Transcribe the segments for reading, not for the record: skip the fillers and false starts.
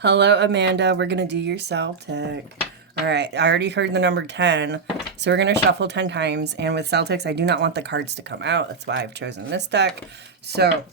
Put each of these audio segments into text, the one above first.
Hello, Amanda. We're going to do your Celtic. All right. I already heard the number 10. So we're going to shuffle 10 times. And with Celtics, I do not want the cards to come out. That's why I've chosen this deck. So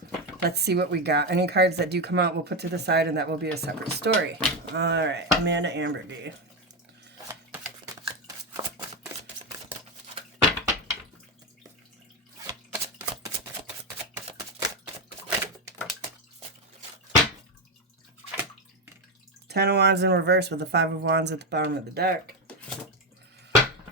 let's see what we got. Any cards that do come out, we'll put to the side, and that will be a separate story. All right. Amanda Amberby. Ten of Wands in reverse with the Five of Wands at the bottom of the deck.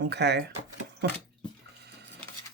Okay.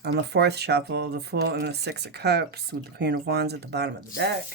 On the fourth shuffle, the Fool and the Six of Cups with the Queen of Wands at the bottom of the deck.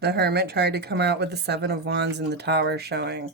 The Hermit tried to come out with the Seven of Wands in the Tower showing.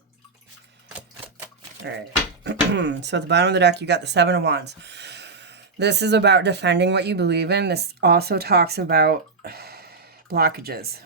Alright. So at the bottom of the deck, you got the Seven of Wands. This is about defending what you believe in. This also talks about blockages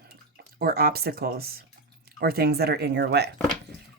or obstacles or things that are in your way.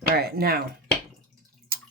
Alright, now,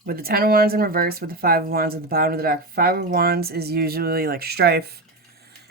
with the Ten of Wands in reverse, with the Five of Wands at the bottom of the deck, Five of Wands is usually like strife.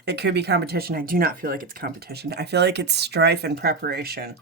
It could be competition. I do not feel like it's competition. I feel like it's strife and preparation.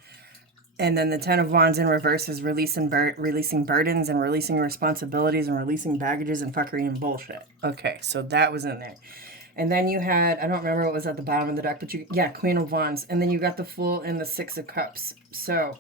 And then the Ten of Wands in reverse is releasing burdens and releasing responsibilities and releasing baggages and fuckery and bullshit. Okay, so that was in there. And then you had, I don't remember what was at the bottom of the deck, but yeah, Queen of Wands. And then you got the Fool and the Six of Cups. So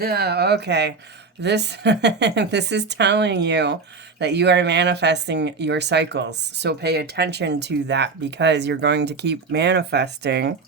okay. This this is telling you that you are manifesting your cycles. So pay attention to that because you're going to keep manifesting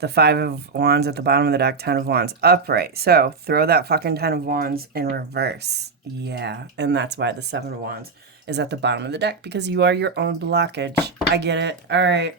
the Five of Wands at the bottom of the deck, Ten of Wands upright. So throw that fucking Ten of Wands in reverse. Yeah, and that's why the Seven of Wands is at the bottom of the deck because you are your own blockage. I get it. All right.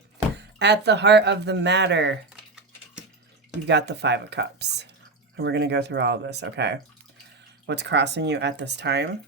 At the heart of the matter, you've got the Five of Cups. And we're going to go through all of this, okay? What's crossing you at this time?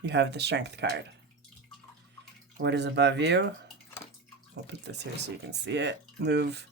You have the Strength card. What is above you? We'll put this here so you can see it. Move.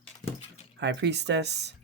High Priestess.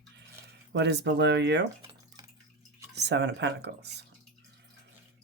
What is below you? Seven of Pentacles.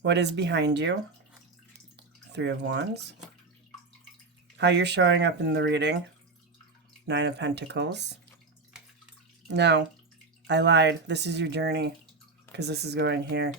What is behind you? Three of Wands. How you're showing up in the reading? Nine of Pentacles. No, I lied. This is your journey. Because this is going here.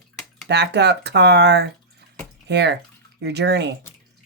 Back up, car. Here, your journey.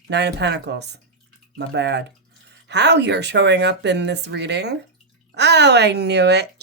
Nine of Pentacles. My bad. How you're showing up in this reading? Oh, I knew it.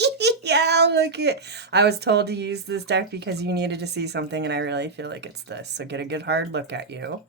Yeah, look it. I was told to use this deck because you needed to see something, and I really feel like it's this. So get a good hard look at you.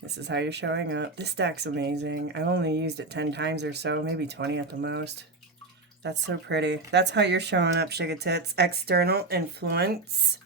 This is how you're showing up. This deck's amazing. I've only used it 10 times or so, maybe 20 at the most. That's so pretty. That's how you're showing up, Sugar Tits. External influence.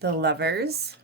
The Lovers.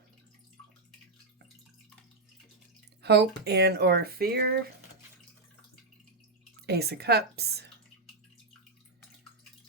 Hope and or fear. Ace of Cups.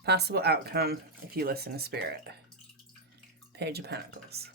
Possible outcome if you listen to Spirit. Page of Pentacles.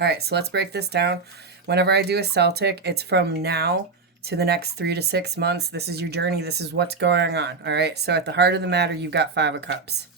All right, so let's break this down. Whenever I do a Celtic, it's from now to the next 3 to 6 months. This is your journey. This is what's going on. All right. So at the heart of the matter, you've got Five of Cups.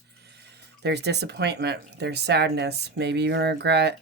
There's disappointment. There's sadness. Maybe even regret.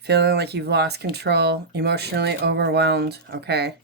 Feeling like you've lost control. Emotionally overwhelmed. Okay.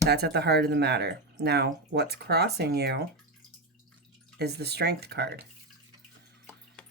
That's at the heart of the matter. Now, what's crossing you is the Strength card.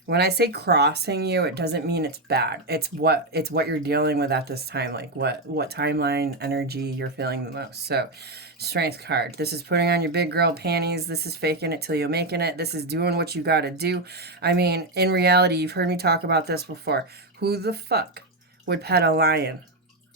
When I say crossing you, it doesn't mean it's bad. It's what you're dealing with at this time, like what timeline energy you're feeling the most. So, Strength card. This is putting on your big girl panties. This is faking it till you're making it. This is doing what you got to do. I mean, in reality, you've heard me talk about this before. Who the fuck would pet a lion?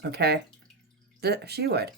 Okay? She would.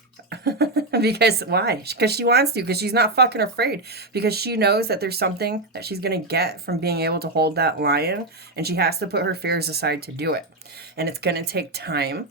Because why? Because she wants to. Because she's not fucking afraid. Because she knows that there's something that she's going to get from being able to hold that lion. And she has to put her fears aside to do it. And it's going to take time.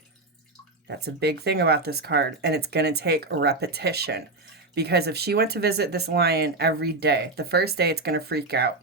That's a big thing about this card. And it's going to take repetition. Because if she went to visit this lion every day, the first day it's going to freak out.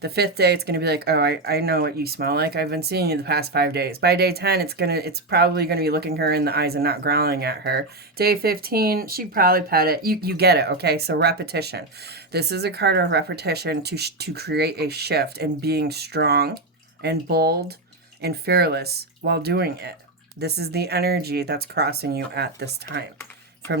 The 5th day it's going to be like, oh, I know what you smell like. I've been seeing you the past 5 days. By day 10, it's probably going to be looking her in the eyes and not growling at her. Day 15, she'd probably pet it. You get it, okay? So repetition. This is a card of repetition to create a shift in being strong and bold and fearless while doing it. This is the energy that's crossing you at this time from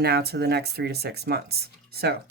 now to the next 3 to 6 months. So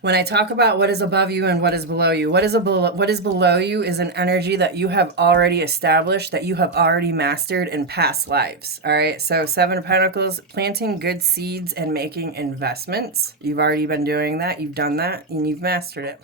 when I talk about what is above you and what is below you, what is below you is an energy that you have already established, that you have already mastered in past lives. All right. So 7 of Pentacles, planting good seeds and making investments. You've already been doing that. You've done that and you've mastered it.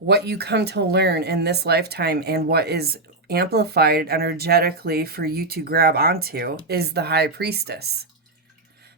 What you come to learn in this lifetime and what is amplified energetically for you to grab onto is the High Priestess.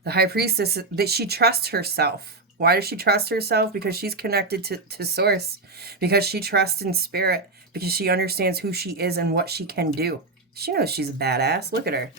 The High Priestess, that she trusts herself. Why does she trust herself? Because she's connected to Source. Because she trusts in Spirit. Because she understands who she is and what she can do. She knows she's a badass. Look at her.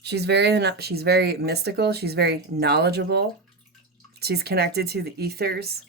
She's very mystical. She's very knowledgeable. She's connected to the ethers.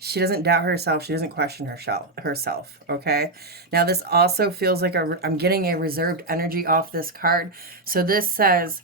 She doesn't doubt herself. She doesn't question herself. Okay. Now this also feels like I'm getting a reserved energy off this card. So this says,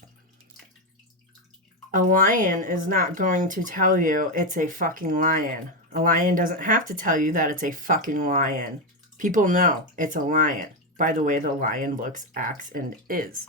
a lion is not going to tell you it's a fucking lion. A lion doesn't have to tell you that it's a fucking lion. People know it's a lion by the way the lion looks, acts, and is.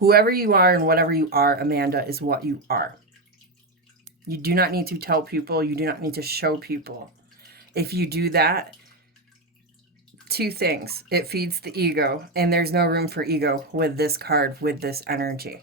Whoever you are and whatever you are, Amanda, is what you are. You do not need to tell people. You do not need to show people. If you do that, 2 things. It feeds the ego, and there's no room for ego with this card, with this energy.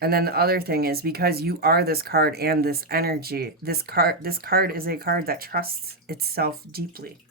And then the other thing is, because you are this card and this energy, this card is a card that trusts itself deeply.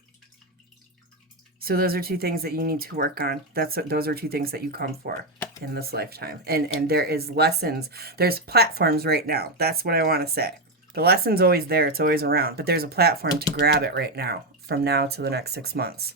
So those are 2 things that you need to work on. Those are 2 things that you come for in this lifetime. And there is lessons. There's platforms right now. That's what I want to say. The lesson's always there. It's always around. But there's a platform to grab it right now, from now to the next 6 months.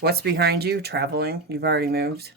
What's behind you? Traveling. You've already moved.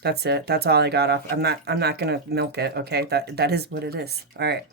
That's it. That's all I got off. I'm not gonna milk it, okay? That is what it is. All right.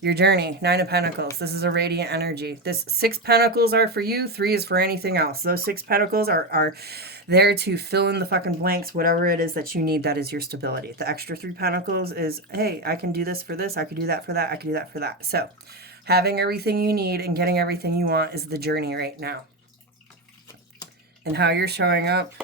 Your journey, 9 of Pentacles. This is a radiant energy. This 6 Pentacles are for you. 3 is for anything else. Those 6 Pentacles are there to fill in the fucking blanks, whatever it is that you need. That is your stability. The extra 3 Pentacles is, hey, I can do this for this. I can do that for that. I can do that for that. So having everything you need and getting everything you want is the journey right now. And how you're showing up,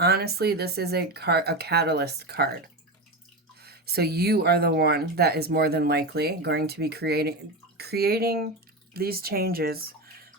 honestly, this is a catalyst card. So you are the one that is more than likely going to be creating these changes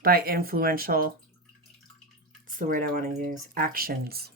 by influential, that's the word I want to use, actions.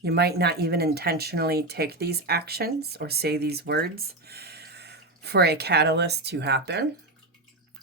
You might not even intentionally take these actions or say these words for a catalyst to happen.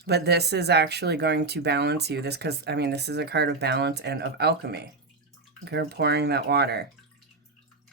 But this is actually going to balance you. This is a card of balance and of alchemy. You're pouring that water.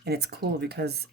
And it's cool because,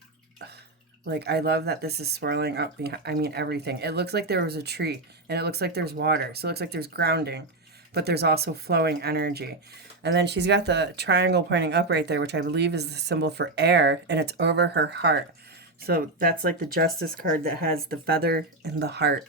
like, I love that this is swirling up behind, everything. It looks like there was a tree, and it looks like there's water. So it looks like there's grounding, but there's also flowing energy. And then she's got the triangle pointing up right there, which I believe is the symbol for air, and it's over her heart. So that's like the Justice card that has the feather and the heart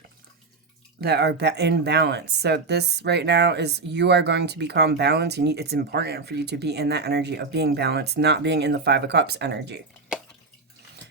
that are in balance. So this right now is, you are going to become balanced. It's important for you to be in that energy of being balanced, not being in the 5 of Cups energy.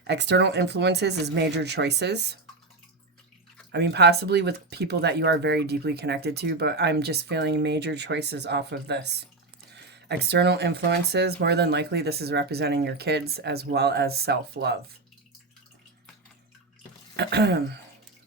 External influences is major choices. Possibly with people that you are very deeply connected to, but I'm just feeling major choices off of this. External influences, more than likely this is representing your kids as well as self-love.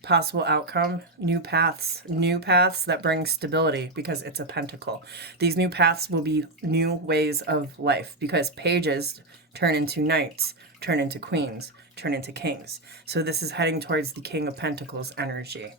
Possible outcome, new paths that bring stability, because it's a pentacle. These new paths will be new ways of life, because pages turn into knights, turn into queens, turn into kings. So this is heading towards the King of Pentacles energy,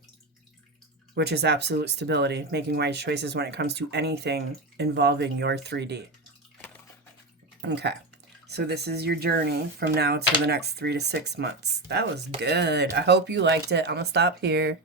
which is absolute stability, making wise choices when it comes to anything involving your 3D. Okay. So this is your journey from now to the next 3 to 6 months. That was good. I hope you liked it. I'm going to stop here.